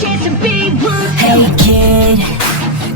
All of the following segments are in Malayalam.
chance to be rude. Hey kid,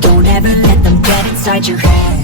don't ever let them get inside your head.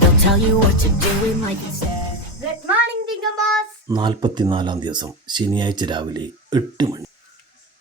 They'll tell you what to do in life instead. Good morning, Dingamas. 44-ാം ദിവസം ശനിയാഴ്ച രാവിലെ 8 മണി.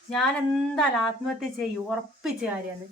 ഞാൻ എന്തായാലും ആത്മഹത്യ ചെയ്യും, ഉറപ്പിച്ച കാര്യമാണ്.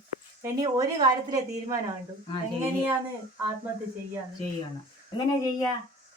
ഇനി ഒരു കാര്യത്തിലെ തീരുമാനമുണ്ട്, എങ്ങനെയാന്ന് ആത്മഹത്യ ചെയ്യണം. എങ്ങനെ ചെയ്യാ?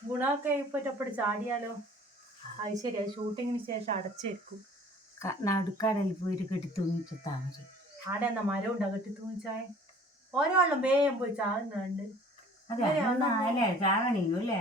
ഗുണമൊക്കെ ഇപ്പറ്റപ്പടി ചാടിയാലോ? അത് ശരിയാ, ഷൂട്ടിങ്ങിന് ശേഷം അടച്ചേക്കും. നടുക്കടയിൽ പോയിട്ട് കെട്ടി തൂങ്ങിച്ചാ മതി. ആടെ എന്നാ മരം ഉണ്ടാ കെട്ടി തൂങ്ങിച്ചായ ഓരോളം വേഗം പോയി ചാകുന്നുണ്ട്. അല്ലേ ചാകണില്ലേ?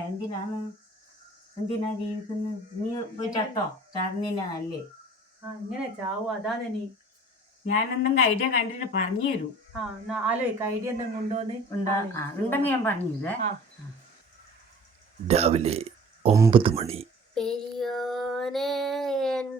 എന്തിനാ ജീവിക്കുന്നത്? നീ പോയി ചട്ടോ? ചാകുന്നല്ലേ? ഇങ്ങനെ ചാവും. അതാണ് നീ. ഞാൻ എന്തെങ്കിലും ഐഡിയ കണ്ടിട്ട് പറഞ്ഞു തരൂ. ആലോചിക്ക ഐഡിയ എന്തെങ്കിലും കൊണ്ടുവന്ന് ഉണ്ടെങ്കിൽ ഞാൻ പറഞ്ഞില്ലേ. രാവിലെ 9 മണി. പെരിയോനെ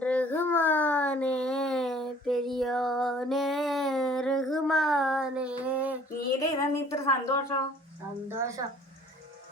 റഹ്മാനെ, പെരിയോനെ റഹ്മാനെ. നീ ഇത്ര സന്തോഷം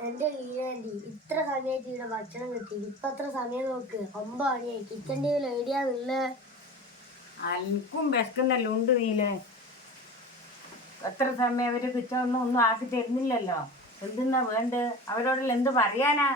എന്റെ വീരാൻറ്റി ഇത്ര സമയത്ത് ഇവിടെ ഭക്ഷണം കിട്ടി. ഇപ്പൊ അത്ര സമയം നോക്ക്, 9 മണിയായി. കിച്ചൺ ടീവിൽ എവിടെയാന്നില്ല. അനക്കും വിശക്കുന്നല്ലോ ഉണ്ട് നീലേ. എത്ര സമയം അവര് കിച്ചൺ ഒന്നും ആക്കി തരുന്നില്ലല്ലോ. എന്തെന്നാ വേണ്ട? അവരോടുള്ള എന്ത് പറയാനാ?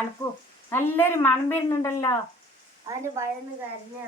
അനക്കു നല്ലൊരു മണം വരുന്നുണ്ടല്ലോ. അതിന് ഭയന്ന് കരിഞ്ഞ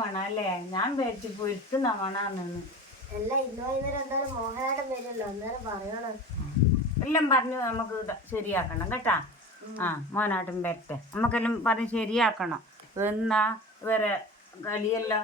വേണം അല്ലേ? ഞാൻ പേടിച്ച് പൊരുത്തുന്ന മണാന്ന്. എല്ലാം ഇന്ന് വൈകുന്നേരം എന്തായാലും മോഹനാട്ടം വരുമല്ലോ, അന്നേരം പറയണം. എല്ലാം പറഞ്ഞു നമുക്ക് ശരിയാക്കണം കേട്ടാ. മോനാട്ടും വരട്ടെ, നമുക്കെല്ലാം പറഞ്ഞ് ശരിയാക്കണം. എന്നാ വേറെ കളിയല്ലോ.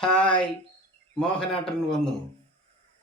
ഹായ്, മോഹനാട്ടൻ വന്നു.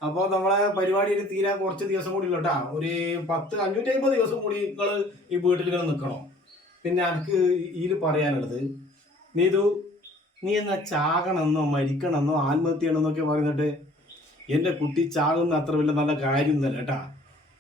അപ്പോൾ നമ്മളെ പരിപാടിയിൽ തീരാൻ കുറച്ച് ദിവസം കൂടി ഉള്ളൂ കേട്ടാ. ഒരു 550 ദിവസം കൂടി നിങ്ങൾ ഈ വീട്ടിൽ ഇങ്ങനെ നിൽക്കണം. പിന്നെ എനിക്ക് ഇതിൽ പറയാനുള്ളത്, നീ എന്നാ ചാകണമെന്നോ മരിക്കണമെന്നോ ആത്മഹത്യ ചെയ്യണമെന്നൊക്കെ പറയുന്നിട്ട് എൻ്റെ കുട്ടി ചാകുന്ന അത്ര വലിയ നല്ല കാര്യം തന്നെ കേട്ടാ.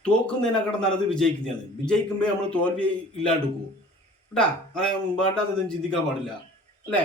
തോക്കുന്നതിനെക്കാട്ടും നല്ലത് വിജയിക്കുന്നതാണ്. വിജയിക്കുമ്പോൾ നമ്മൾ തോൽവി ഇല്ലാണ്ട് പോകും കേട്ടാ. അങ്ങനെ വേണ്ടാത്തതും ചിന്തിക്കാൻ പാടില്ല അല്ലേ?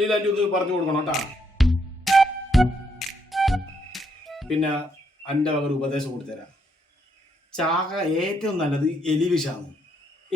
ലീലാൻറ്റി ഒന്ന് പറഞ്ഞു കൊടുക്കണം കേട്ടാ. പിന്നെ എൻ്റെ ഒരു ഉപദേശം കൊടുത്തരാം. ചാക ഏറ്റവും നല്ലത് എലിവിഷാണ്.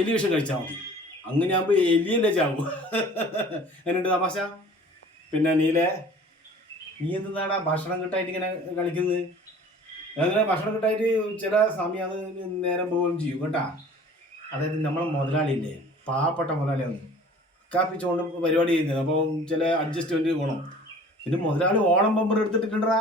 എലിവിഷം കഴിച്ചാൽ മതി. അങ്ങനെയാകുമ്പോൾ എലിയല്ലേ ചാവും. എന്നുണ്ട് തമാശ. പിന്നെ നീ എന്താണ് ഭക്ഷണം കിട്ടായിട്ട് ഇങ്ങനെ കളിക്കുന്നത്? അങ്ങനെ ഭക്ഷണം കിട്ടായിട്ട് ചില സമയം അത് നേരം പോവുകയും ചെയ്യും കേട്ടാ. അതായത് നമ്മളെ മുതലാളിയില്ലേ, പാവപ്പെട്ട മുതലാളിയാണ്, കാപ്പിച്ചുകൊണ്ട് പരിപാടി ചെയ്യുന്നത്. അപ്പോൾ ചില അഡ്ജസ്റ്റ്മെൻറ്റ് വേണം. പിന്നെ മുതലാളി ഓണം ബമ്പർ എടുത്തിട്ടുണ്ടാ,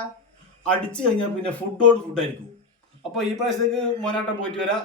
അടിച്ചു കഴിഞ്ഞാൽ പിന്നെ ഫുഡായിരിക്കും. അപ്പോൾ ഈ പ്രാവശ്യത്തേക്ക് മോനാട്ടം പോയിട്ട് വരാം.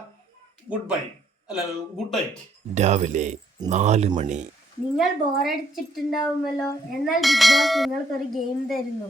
ഗുഡ് ബൈ, അല്ല ഗുഡ് നൈറ്റ്. രാവിലെ 4 മണി. നിങ്ങൾ ബോറടിച്ചിട്ടുണ്ടാവുമല്ലോ. എന്നാൽ ബിഗ് ബോസ് നിങ്ങൾക്കൊരു ഗെയിം തരുന്നു.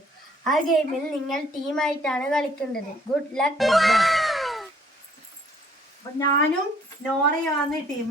ആ ഗെയിമിൽ നിങ്ങൾ ടീമായിട്ടാണ് കളിക്കേണ്ടത്. Good luck. അപ്പൊ ഞാനും നോറയാണ് ടീം.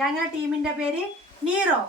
ഞങ്ങളുടെ ടീമിന്റെ പേര് നീറോ.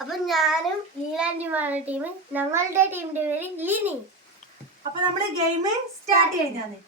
അപ്പൊ ഞാനും ലീലാൻറ്റിയുമാണ് ടീം. ഞങ്ങളുടെ ടീമിന്റെ പേര് ലിനി. അപ്പൊ നമ്മള് ഗെയിം സ്റ്റാർട്ട് ചെയ്യുന്നതാണ്.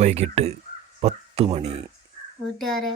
വൈകിട്ട് 10 മണി. വീട്ടുകാരെ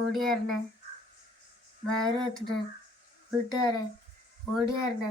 ഓടിയാറിനെ വയറ് എത്തണേ. വീട്ടുകാരെ ഓടിയാറിനെ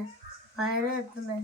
വയറ് എത്തണേ.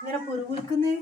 ഇങ്ങനെ പുരുകുൽക്കുന്നേ.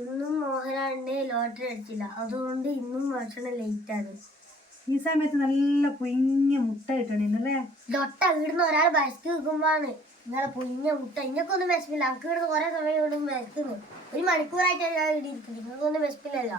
ഇന്നും മോഹനാളിന്റെ ലോട്ടറി അടിച്ചില്ല, അതുകൊണ്ട് ഇന്നും ഭക്ഷണം ലേറ്റാണ്. ഈ സമയത്ത് നല്ല പുഞ്ഞ മുട്ട കിട്ടണല്ലേ. ഡൊട്ട ഇവിടുന്ന് ഒരാൾ ബസ്ക്ക് നിൽക്കുമ്പോഴാണ് നിങ്ങളെ പുഞ്ഞ മുട്ട. ഇങ്ങക്കൊന്നും വിശപ്പില്ല. നമുക്ക് ഇവിടുന്ന് കുറെ സമയം ഇവിടുന്ന് വിശക്കുന്നു. 1 മണിക്കൂറായിട്ട് ഞാൻ ഇവിടെ ഇരിക്കുന്നു. നിങ്ങൾക്കൊന്നും വിശപ്പില്ലല്ലോ.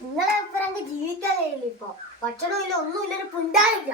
നിങ്ങളെ ഒപ്പം ജീവിക്കാൻ കഴിയില്ല. ഇപ്പൊ ഭക്ഷണമില്ല, ഒന്നുമില്ല, ഒരു പുണ്ടായില്ല.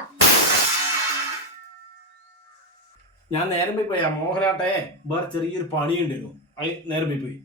ഞാൻ നേരം പോയി മോഹനാട്ടെ വേറെ ചെറിയൊരു പണിയുണ്ടായിരുന്നു. അത് നേരം പോയി.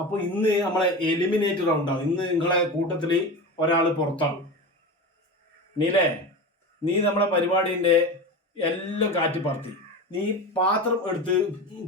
അപ്പോൾ ഇന്ന് നമ്മളെ എലിമിനേറ്റർ ഉണ്ടാവും. ഇന്ന് നിങ്ങളെ കൂട്ടത്തിൽ ഒരാൾ പുറത്താവും. നീ നമ്മളെ പരിപാടിൻ്റെ എല്ലാം കാറ്റി പറത്തി. നീ പാത്രം എടുത്ത്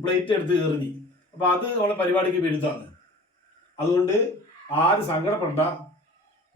പ്ലേറ്റ് എടുത്ത് എറിഞ്ഞി. അപ്പോൾ അത് നമ്മളെ പരിപാടിക്ക് വിരുദ്ധമാണ്. അതുകൊണ്ട് ആരും സങ്കടപ്പെടണ്ട.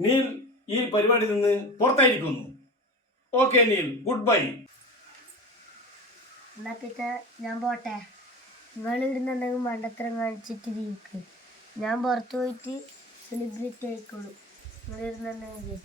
നീൽ ഈ പരിപാടിയിൽ നിന്ന് പുറത്തായിരിക്കുന്നു. Okay Neil, goodbye. എന്നാ പിന്നെ ഞാൻ പോട്ടെ. നിങ്ങൾ ഇടുന്ന എന്തെങ്കിലും മണ്ടത്തരം കാണിച്ചിട്ട് ജീവിക്ക്. ഞാൻ പുറത്തു പോയിട്ട് സെലിബ്രിറ്റി ആയിക്കോളൂ. നിങ്ങൾ ഇരുന്നുണ്ടെങ്കിൽ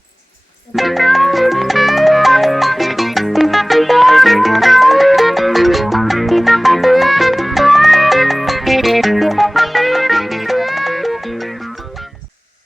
Thank you.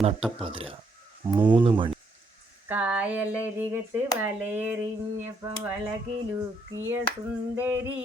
നട്ടപ്പാതിര 3 മണി. കായലരികത്ത് വലയെറിഞ്ഞപ്പം വളകിലൂക്കിയ സുന്ദരി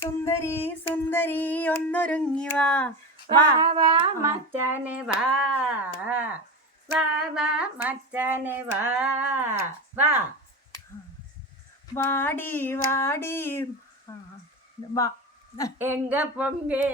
സുന്ദരി സുന്ദരി ഒന്നൊരുങ്ങി വാ വാ വാ മച്ചാനെ വാ വാ വാ മച്ചാനെ വാ വാ വാടി വാടി ആ, വാ. എങ്ക പൊങ്കേ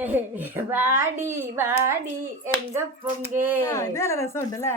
വാടി വാടി എങ്ക പൊങ്കേ. ഇത് നല്ല രസമുണ്ടല്ലേ?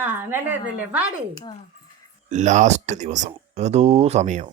ആ നല്ല ഇതല്ലേ, പാട്. ലാസ്റ്റ് ദിവസം ഏതോ സമയം.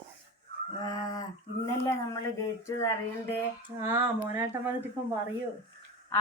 ഇന്നല്ലേ നമ്മള് ജയിച്ചത് അറിയണ്ടേ. ആ മോനാട്ടം വന്നിട്ട് ഇപ്പം പറയൂ.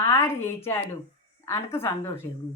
ആര് ജയിച്ചാലും അനക്ക് സന്തോഷമായിരുന്നു.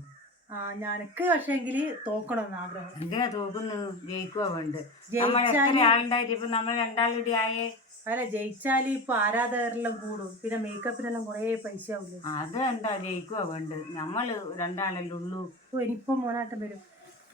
ആ ഞാനക്ക് പക്ഷേങ്കില് തോക്കണമെന്ന് ആഗ്രഹം. എന്തിനാ തോക്കുന്നു? ജയിക്കുക വേണ്ട. ജയിച്ചാല് നമ്മൾ എത്ര ആളുണ്ടായിട്ട് ഇപ്പൊ നമ്മൾ രണ്ടാളും കൂടി ആയേ. അല്ല ജയിച്ചാല് ഇപ്പൊ ആരാധകരെല്ലാം കൂടും, പിന്നെ മേക്കപ്പിനെല്ലാം കുറേ പൈസ ആവില്ലേ. അത് എന്താ ജയിക്കുക വേണ്ട. നമ്മള് രണ്ടാളല്ലേ ഉള്ളൂ. ഇനിയിപ്പം മോനാട്ടം വരും.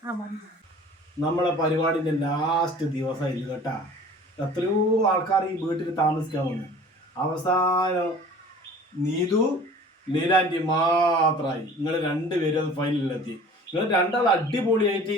ആ മതി. നമ്മളെ പരിപാടിന്റെ ലാസ്റ്റ് ദിവസമായി കേട്ടാ. എത്രയോ ആൾക്കാർ ഈ വീട്ടിൽ താമസിക്കാൻ വന്നു. അവസാനം നീതു നീലാൻറ്റി മാത്രമായി. നിങ്ങൾ രണ്ടുപേരും അത് ഫൈനലിലെത്തി. നിങ്ങൾ രണ്ടാൾ അടിപൊളിയായിട്ട്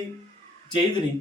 ചെയ്തിനി.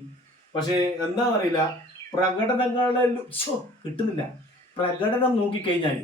പക്ഷേ എന്താ അറിയില്ല, പ്രകടനങ്ങളിൽ കിട്ടുന്നില്ല. പ്രകടനം നോക്കിക്കഴിഞ്ഞാൽ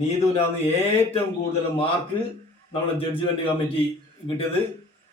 നീതുവിനാണ് ഏറ്റവും കൂടുതൽ മാർക്ക് നമ്മളെ ജഡ്ജ്മെന്റ് കമ്മിറ്റി കിട്ടിയത്.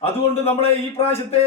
അതുകൊണ്ട് നമ്മളെ ഈ പ്രാവശ്യത്തെ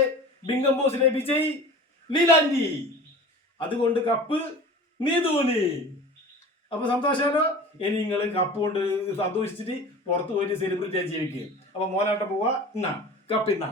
ബിംഗം ബോസിലെ വിജയ് ലീലാൻറ്റി. അതുകൊണ്ട് കപ്പ് നീതുവിന്. അപ്പൊ സന്തോഷമല്ലോ. ഇനി നിങ്ങൾ കപ്പ് കൊണ്ട് സന്തോഷിച്ചിട്ട് പുറത്ത് പോയിട്ട് സെലിബ്രിറ്റി ആയി ജീവിക്കുക. അപ്പൊ മോനാട്ടം പോവാ. എന്നാ കപ്പ് ഇന്നാ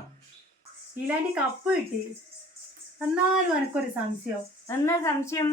ഇലാണ്ടി കപ്പ് കിട്ടി. എന്നാലും എനക്കൊരു സംശയം. എന്നാ സംശയം?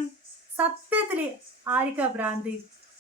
സത്യത്തില് ആർക്കാ ഭ്രാന്ത്?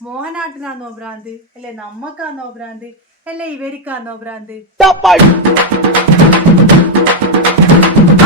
മോഹനാട്ടിനാന്നോ ഭ്രാന്ത്, അല്ലെ നമ്മക്കാന്നോ ഭ്രാന്ത്, അല്ലെ ഇവർക്കാന്നോ ഭ്രാന്ത്?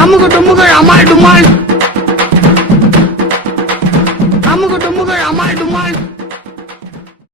അമുക്ക് ടുമുകൾ അമാൾ ഡുമാൾ. അമുക്ക് ടുമുകൾ അമാൾ ഡുമാൾ.